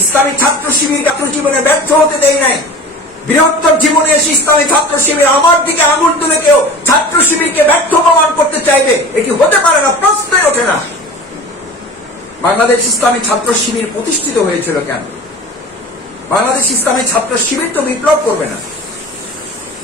ইসলামী ছাত্র শিবির ছাত্র জীবনে ব্যর্থ হতে দেয় নাই। বৃহত্তর জীবনে এসে ইসলামী ছাত্র শিবির আমার দিকে আঙুল তুলে কেউ ছাত্র শিবিরকে ব্যর্থ প্রমাণ করতে চাইবে, এটি হতে পারে না, প্রশ্নই ওঠে না। বাংলাদেশ ইসলামী ছাত্র শিবির প্রতিষ্ঠিত হয়েছিল কেন? বাংলাদেশ ইসলামী ছাত্র শিবির তো বিপ্লব করবে না।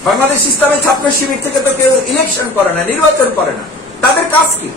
বাংলাদেশ ইসলামী ছাত্র শিবির থেকে তো কেউ ইলেকশন করে না, নির্বাচন করে না। তাদের কাজ কি?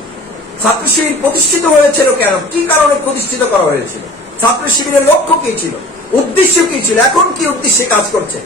ছাত্র শিবির প্রতিষ্ঠিত হয়েছিল কেন? কি কারণে প্রতিষ্ঠিত করা হয়েছিল? ছাত্র শিবিরের লক্ষ্য কি ছিল? উদ্দেশ্য কি ছিল? এখন কি উদ্দেশ্যে কাজ করছে?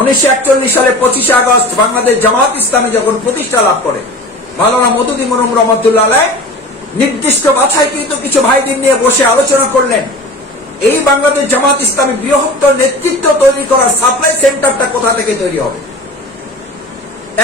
1941 সালে 25 আগস্ট বাংলাদেশ জামাত ইসলামী যখন প্রতিষ্ঠা লাভ করে, মাওলানা মওদুদী মরহুম রহমাতুল্লাহ আলাইহ নির্দিষ্ট বাছাইকৃত কিছু ভাইদের নিয়ে বসে আলোচনা করলেন, এই বাংলাদেশ জামাত ইসলামী বৃহত্তর নেতৃত্ব তৈরি করার সাপ্লাই সেন্টারটা কোথা থেকে তৈরি হবে?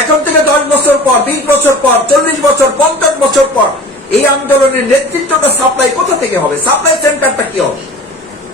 এখন থেকে 10 বছর পর, 20 বছর পর, 40 বছর, 50 বছর পর এই আন্দোলনের নেতৃত্বটা সাপ্লাই কোথা থেকে হবে? সাপ্লাই সেন্টারটা কি হবে?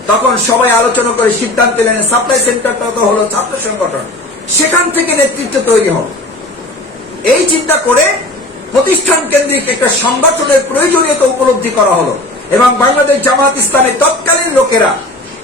তখন সবাই আলোচনা করে সিদ্ধান্ত নিলেন সাপ্লাই সেন্টারটা তো হলো ছাত্র সংগঠন, সেখান থেকে নেতৃত্ব তৈরি হবে। এই চিন্তা করে প্রতিষ্ঠান কেন্দ্রিক একটা সংগঠনের প্রয়োজনীয়তা উপলব্ধি করা হলো এবং বাংলাদেশ জামাত ইসলামের তৎকালীন লোকেরা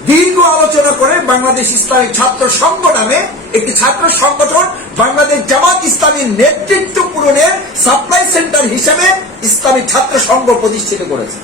দীর্ঘ আলোচনা করে বাংলাদেশ ইসলামী ছাত্র সংঘ নামে একটি ছাত্র সংগঠন বাংলাদেশ জামাত ইসলামীর নেতৃত্ব পূরণের সাপ্লাই সেন্টার হিসেবে ইসলামী ছাত্র সংঘ প্রতিষ্ঠিত করেছে।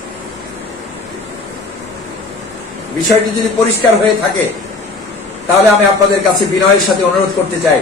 বিষয়টি যদি পরিষ্কার হয়ে থাকে তাহলে আমি আপনাদের কাছে বিনয়ের সাথে অনুরোধ করতে চাই,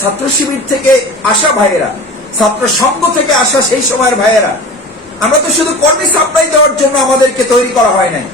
ছাত্র শিবির থেকে আসা ভাইয়েরা, ছাত্র সংঘ থেকে আসা সেই সময়ের ভাইয়েরা, আমরা তো শুধু কর্মী সাপ্লাই দেওয়ার জন্য আমাদেরকে তৈরি করা হয় নাই।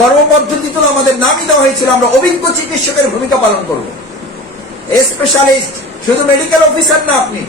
কর্মপদ্ধতিতে আমাদের নামই দেওয়া হয়েছিল আমরা অভিজ্ঞ চিকিৎসকের ভূমিকা পালন করব। স্পেশালিস্ট, শুধু মেডিকেল অফিসার না, আপনি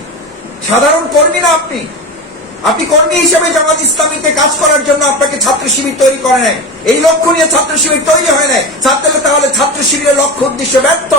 সাধারণ কর্মী না, আপনি কর্মী হিসেবে জামাত ইসলামীতে কাজ করার জন্য আপনাকে ছাত্র শিবির তৈরি করে নাই। এই লক্ষ্য নিয়ে ছাত্র শিবির তৈরি হয় নাই। তাহলে ছাত্র শিবিরের লক্ষ্য উদ্দেশ্য ব্যর্থ।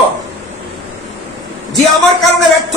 যে আমার কারণে ব্যর্থ,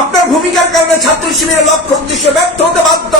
আপনার ভূমিকার কারণে ছাত্র শিবিরের লক্ষ্য উদ্দেশ্য ব্যর্থ হতে বাধ্য।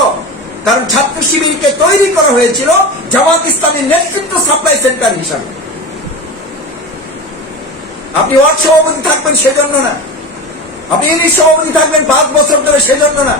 কারণ ছাত্র শিবিরকে তৈরি করা হয়েছিল জামাত ইসলামীর নেতৃত্ব সাপ্লাই সেন্টার হিসাবে। আপনি ওয়ার্ড সভাপতি থাকবেন সেজন্য না, আপনি ইউনিট সভাপতি থাকবেন 5 বছর ধরে সেজন্য না,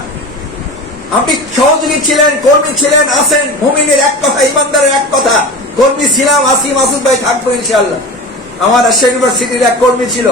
আপনি সহযোগী ছিলেন, কর্মী ছিলেন, আছেন। মুমিনের এক কথা, ইমানদারের এক কথা, কর্মী ছিলাম, আসি, মাসুদ ভাই থাকবো ইনশাআল্লাহ। আমার রাজশাহী ইউনিভার্সিটির এক কর্মী ছিল,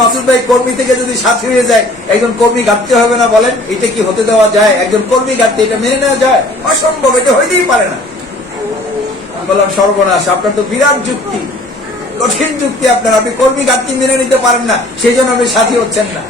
মাসুদ ভাই কর্মী থেকে যদি সাথী হয়ে যায়, একজন কর্মী ঘাটতে হবে না? বলেন, এটা কি হতে দেওয়া যায়? একজন কর্মী ঘাটতে এটা মেনে নেওয়া যায়? অসম্ভব, এটা হইতেই পারে না। বললাম সর্বনাশ, আপনার তো বিরাট যুক্তি, কঠিন যুক্তি আপনার। আপনি কর্মী ঘাটতি মেনে নিতে পারেন না, সেই জন্য আপনি সাথী হচ্ছেন না।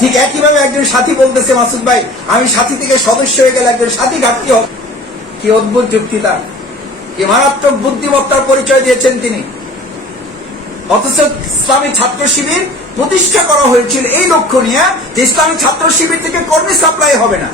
ঠিক একইভাবে একজন সাথী বলতেছে, মাসুদ ভাই আমি সাথী থেকে সদস্য হয়ে গেলে একজন সাথী ঘাটতি হবে। কি অদ্ভুত যুক্তি তার, কি মারাত্মক বুদ্ধিমত্তার পরিচয় দিয়েছেন তিনি। অথচ ইসলামী ছাত্র শিবির প্রতিষ্ঠা করা হয়েছিল এই লক্ষ্য নিয়ে যে ইসলামী ছাত্র শিবির থেকে কর্মী সাপ্লাই হবে না,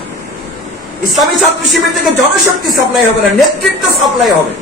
ইসলামী ছাত্র শিবির থেকে জনশক্তি সাপ্লাই হবে না, নেতৃত্ব সাপ্লাই হবে।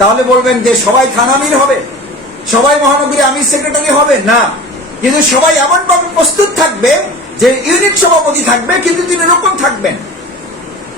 তাহলে বলবেন যে সবাই থানা আমির হবে, সবাই মহানগরী আমির সেক্রেটারি হবে না, কিন্তু সবাই এমনভাবে প্রস্তুত থাকবে যে ইউনিট সভাপতি থাকবে, কিন্তু তিনি রোপণ থাকবেন,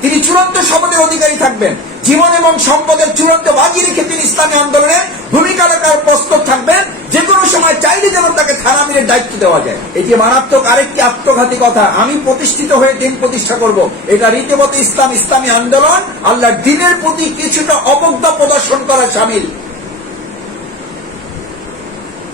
তিনি চূড়ান্ত শপথের অধিকারী থাকবেন, জীবন এবং সম্পদের চূড়ান্ত বাজি রেখে তিনি ইসলামী আন্দোলনে ভূমিকা রাখার প্রস্তুত থাকবেন। যে কোনো সময় চাইলে যেন তাকে থানা আমিরের দায়িত্ব দেওয়া যায়। এটি মারাত্মক আরেকটি আত্মঘাতী কথা। আমি প্রতিষ্ঠিত হয়ে দিন প্রতিষ্ঠা করব, এটা রীতিমতো ইসলামী আন্দোলন আল্লাহর দ্বীনের প্রতি কিছুটা অবজ্ঞা প্রদর্শন করা শামিল।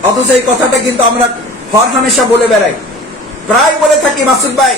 অথচ এই কথাটা কিন্তু আমরা হরহামেশা বলে বেড়াই, প্রায় বলে থাকি, মাসুদ ভাই,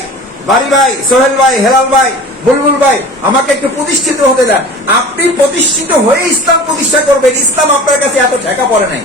বাড়ি ভাই, সোহেল ভাই, হেলাল ভাই, বুলবুল ভাই, আমাকে একটু প্রতিষ্ঠিত হতে দেন। আপনি প্রতিষ্ঠিত হয়ে ইসলাম প্রতিষ্ঠা করবেন, ইসলাম আপনার কাছে এত ঠেকা পড়ে নাই।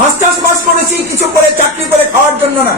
মাস্টার্স পাস করেছি কিছু করে চাকরি করে খাওয়ার জন্য না,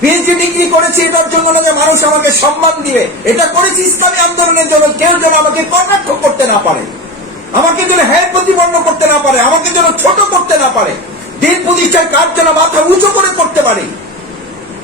পিএইচডি ডিগ্রি করেছি এটার জন্য না যে মানুষ আমাকে সম্মান দিবে, এটা করেছি ইসলামী আন্দোলনের জন্য। কেউ যেন আমাকে কটাক্ষ করতে না পারে, আমাকে যেন হ্যাঁ প্রতিপন্ন করতে না পারে, আমাকে যেন ছোট করতে না পারে, দিন প্রতিষ্ঠার কাজ যেন মাথা উঁচু করে করতে পারে,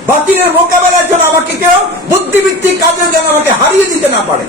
বাতিলের মোকাবেলার জন্য আমাকে কেউ বুদ্ধিভিত্তিক কাজে যেন আমাকে হারিয়ে দিতে না পারে।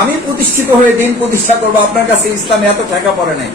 আমি প্রতিষ্ঠিত হয়ে দিন প্রতিষ্ঠা করবো, আপনার কাছে ইসলামে এত ঠেকা পড়ে নাই।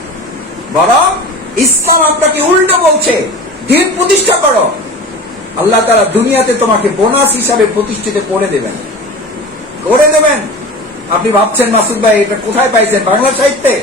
বরং ইসলাম আপনাকে উল্টো বলছে, দিন প্রতিষ্ঠা করো, আল্লাহ তাআলা দুনিয়াতে তোমাকে বোনাস হিসাবে প্রতিষ্ঠিত করে দেবেন। আপনি ভাবছেন মাসুদ ভাই এটা কোথায় পাইছেন? বাংলা সাহিত্যে?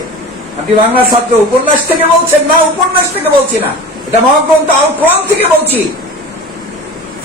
আপনি বাংলার ছাত্র, উপন্যাস থেকে বলছেন? না, উপন্যাস থেকে বলছি না, এটা মহাগ্রন্থ আল কোরআন থেকে বলছি।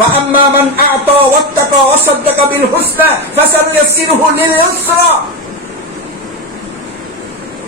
فأما من أعطى واتقى وصدق بالحسنى فسنيسره لليسرى।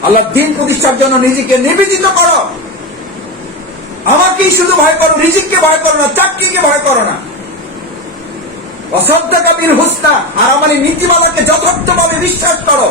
আল্লাহ দিন প্রতিষ্ঠার জন্য নিজেকে নিবেদিত করো। আমাকেই শুধু ভয় করো, রিজিককে ভয় করো না, চাকরিকে ভয় করো না। ওয়াসাদ্দাকা বিল হুসনা, আর আমার এই নীতিমালাকে যথার্থভাবে বিশ্বাস করো,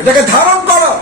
এটাকে ধারণ করো।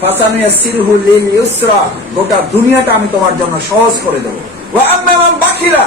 ফাসানুয়াসসিরহু লিল ইউসরা, গোটা দুনিয়াটা আমি তোমার জন্য সহজ করে দেবো। ওয়া আম্মা মান বাখিলা,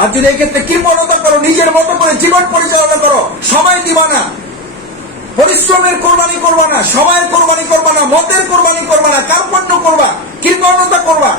আর যদি এই ক্ষেত্রে কৃপণতা করো, নিজের মতো করে জীবন পরিচালনা করো, সময় দিবা না, পরিশ্রমের কোরবানি করবা না, সময়ের কোরবানি করবা না, মতের কোরবানি করবা না, কার্পণ্য করবা, কৃপণতা করবা,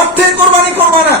অর্থের কোরবানি করবা না,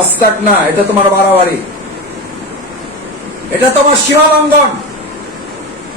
অস্তাক না, এটা তোমার বাড়াবাড়ি, এটা তোমার সীমালঙ্ঘন,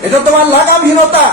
এটা তোমার লাগামহীনতা।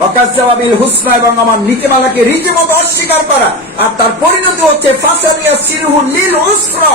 ওয়াকাজ্জাবিল হুসনা, এবং আমার নীতিমালাকে রীতিমতো অস্বীকার করা, আর তার পরিণতি হচ্ছে ফাসানিয়াসসিরহু লিল উসরা,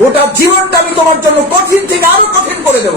গোটা জীবনটা আমি তোমার জন্য কঠিন থেকে আরো কঠিন করে দেব।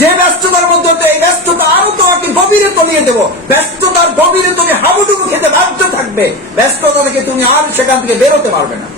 যে ব্যস্ততার মধ্যে এই ব্যস্ততা আরো তোমাকে গভীরে তলিয়ে দেব। ব্যস্ততার গভীরে তুমি হাবুডুবু খেতে বাধ্য থাকবে। ব্যস্ততা থেকে তুমি আর সেখান থেকে বেরোতে পারবে না।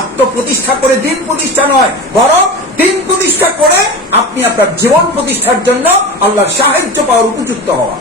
আত্মপ্রতিষ্ঠা করে দিন প্রতিষ্ঠা নয়, বরং দিন প্রতিষ্ঠা করে আপনি আপনার জীবন প্রতিষ্ঠার জন্য আল্লাহর সাহায্য পাওয়ার উপযুক্ত হওয়া।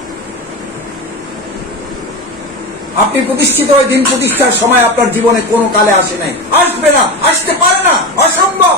আপনি প্রতিষ্ঠিত হয়ে দিন প্রতিষ্ঠার সময় আপনার জীবনে কোনো কালে আসে নাই, আসবে না, আসতে পারে না, অসম্ভব।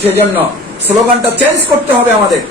সেজন্য স্লোগানটা চেঞ্জ করতে হবে আমাদের।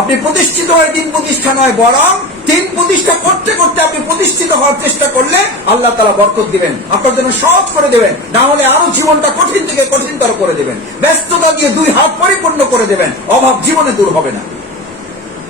আপনি প্রতিষ্ঠিত হয়ে দিন প্রতিষ্ঠা নয়, বরং দিন প্রতিষ্ঠা করতে করতে আপনি প্রতিষ্ঠিত হওয়ার চেষ্টা করলে আল্লাহ তাআলা বরকত দিবেন, আপনার জন্য সহজ করে দেবেন, না হলে আরো জীবনটা কঠিন থেকে কঠিনতর করে দেবেন। ব্যস্ততা দিয়ে দুই হাত পরিপূর্ণ করে দেবেন, অভাব জীবনে দূর হবে না।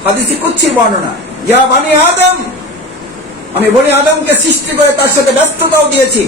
হাদিসে কুদসির বর্ণনা, ইয়া বানি আদম, আমি বনি আদমকে সৃষ্টি করে তার সাথে ব্যস্ততাও দিয়েছি।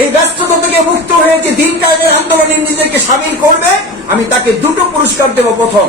এই ব্যস্ততা থেকে মুক্ত হয়ে যে দিন কায়েমের আন্দোলনে নিজেকে সামিল করবে, আমি তাকে দুটো পুরস্কার দেব। প্রথম,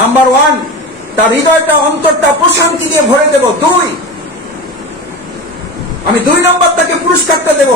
নাম্বার 1, তার হৃদয়টা, অন্তরটা প্রশান্তি দিয়ে ভরে দেব। 2, আমি 2 নম্বর তাকে পুরস্কারটা দেব,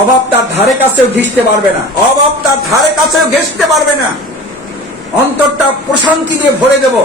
অভাব তার ধারে কাছেও ঘেঁষতে পারবে না, অভাব তার ধারে কাছেও ঘেঁষতে পারবে না। অন্তরটা প্রশান্তি দিয়ে ভরে দেব।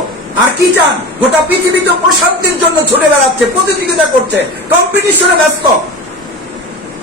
আর কি চান? গোটা পৃথিবী তো প্রশান্তির জন্য ছুটে বেড়াচ্ছে, প্রতিযোগিতা করছে, কম্পিটিশনে ব্যস্ত।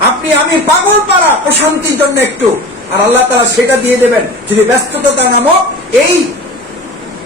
আপনি আমি পাগল পারা প্রশান্তির জন্য একটু, আর আল্লাহ তাআলা সেটা দিয়ে দেবেন যদি ব্যস্ততা নামক এই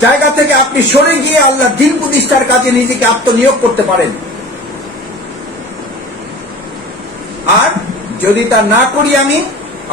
জায়গা থেকে আপনি সরে গিয়ে আল্লাহ দিন প্রতিষ্ঠার কাজে নিজেকে আত্মনিয়োগ করতে পারেন। আর যদি তা না করি আমি,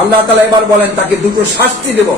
আল্লাহ তাআলা এবার বলেন তাকে দুটো শাস্তি দেব,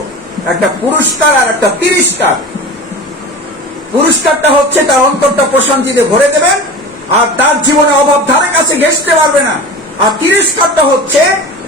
একটা পুরস্কার আর একটা তিরস্কার। পুরস্কারটা হচ্ছে তার অন্তরটা প্রশান্তিতে ভরে দেবেন, আর তার জীবনে অভাব ধারে কাছে ঘেঁষতে পারবে না। আর তিরস্কারটা হচ্ছে,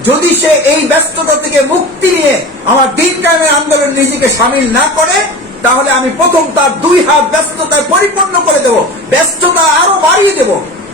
যদি সে এই ব্যস্ততা থেকে মুক্তি নিয়ে আমার দিন কায়েমের আন্দোলনে নিজেকে সামিল না করে, তাহলে আমি প্রথম তার 2 হাত ব্যস্ততায় পরিপূর্ণ করে দেব, ব্যস্ততা আরো বাড়িয়ে দেব।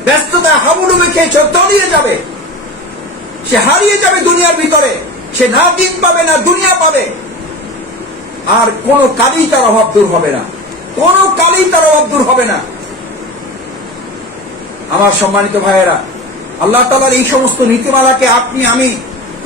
ব্যস্ততায় হাবুডুবু খেয়ে তলিয়ে যাবে, সে হারিয়ে যাবে দুনিয়ার ভিতরে, সে না দিন পাবে না দুনিয়া পাবে। আর কোন কালেই তার অভাব দূর হবে না, কোন কালেই তার অভাব দূর হবে না। আমার সম্মানিত ভাইয়েরা, আল্লাহ তাআলার এই সমস্ত নীতিমালাকে আপনি আমি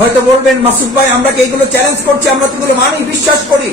হয়তো বলবেন, মাসুদ ভাই আমরা কি এগুলো চ্যালেঞ্জ করছি? আমরা তো এগুলো মানি, বিশ্বাস করি।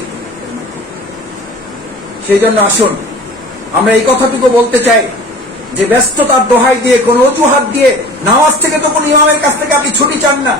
সেই জন্য আসুন আমরা এই কথাটুকু বলতে চাই যে ব্যস্ততার দোহাই দিয়ে, কোন অজুহাত দিয়ে, নামাজ থেকে তো কোন ইমামের কাছ থেকে আপনি ছুটি চান না।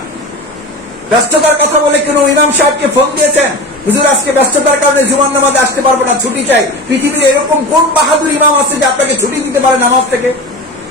ব্যস্ততার কথা বলে কোন ইমাম সাহেবকে ফোন দিয়েছেন, হুজুর আজকে ব্যস্ততার কারণে জুমার নামাজে আসতে পারবো না, ছুটি চাই। পৃথিবীর এরকম কোন বাহাদুর ইমাম আছে যে আপনাকে ছুটি দিতে পারে নামাজ থেকে?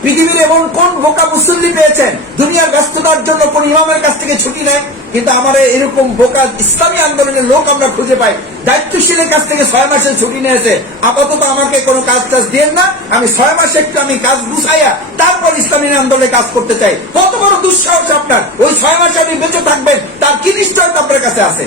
পৃথিবীর এমন কোন বোকা মুসল্লি পেয়েছেন দুনিয়ার ব্যস্ততার জন্য কোন ইমামের কাছ থেকে ছুটি নেয়? কিন্তু আমার এরকম বোকা ইসলামী আন্দোলনের লোক আমরা খুঁজে পাই, দায়িত্বশীলের কাছ থেকে 6 মাসের ছুটি নিয়েছে। আপাতত আমাকে কোনো কাজ টাজ দেন না, আমি 6 মাসে একটু আমি কাজ গুছাইয়া তারপর ইসলামী আন্দোলনে কাজ করতে চাই। কত বড় দুঃসাহস আপনার! ওই 6 মাসে আপনি বেঁচে থাকবেন, তার কি নিশ্চয়তা আপনার কাছে আছে?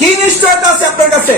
কি নিশ্চয়তা আছে আপনার কাছে?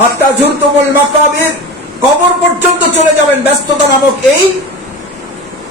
হাত্তা জুরতুমুল মাকাবির, কবর পর্যন্ত চলে যাবেন, ব্যস্ততা নামক এই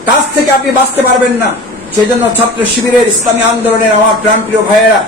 কাজ থেকে আপনি বাঁচতে পারবেন না। সেজন্য ছাত্র শিবিরের, ইসলামী আন্দোলনের আমার প্রাণপ্রিয় ভাইয়েরা,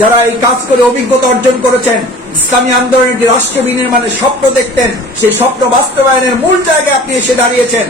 যারা এই কাজ করে অভিজ্ঞতা অর্জন করেছেন, ইসলামী আন্দোলনের যে রাষ্ট্র বিনির্মাণের স্বপ্ন দেখতেন, সেই স্বপ্ন বাস্তবায়নের মূল জায়গায় আপনি এসে দাঁড়িয়েছেন।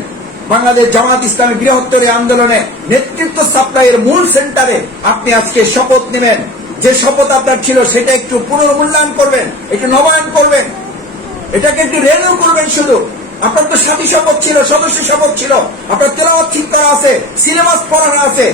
বাংলাদেশ জামাত ইসলামী বৃহত্তর আন্দোলনে নেতৃত্ব সাপ্লাইয়ের মূল সেন্টারে আপনি আজকে শপথ নেবেন। যে শপথ আপনার ছিল সেটা একটু পুনর্মূল্যায়ন করবেন, একটু নবায়ন করবেন, এটাকে একটু রেনিউ করবেন। শুধু আপনার তো সাথী শপথ ছিল, সদস্য শপথ ছিল, আপনার তেলাওয়াত ঠিক করা আছে, সিলেবাস পড়ানো আছে,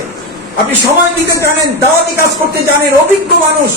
আপনি সময় দিতে জানেন, দাওয়াতি কাজ করতে জানেন, অভিজ্ঞ মানুষ,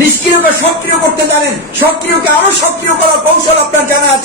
নিষ্ক্রিয়কে সক্রিয় করতে জানেন, সক্রিয়কে আরো সক্রিয় করার কৌশল আপনার জানা আছে।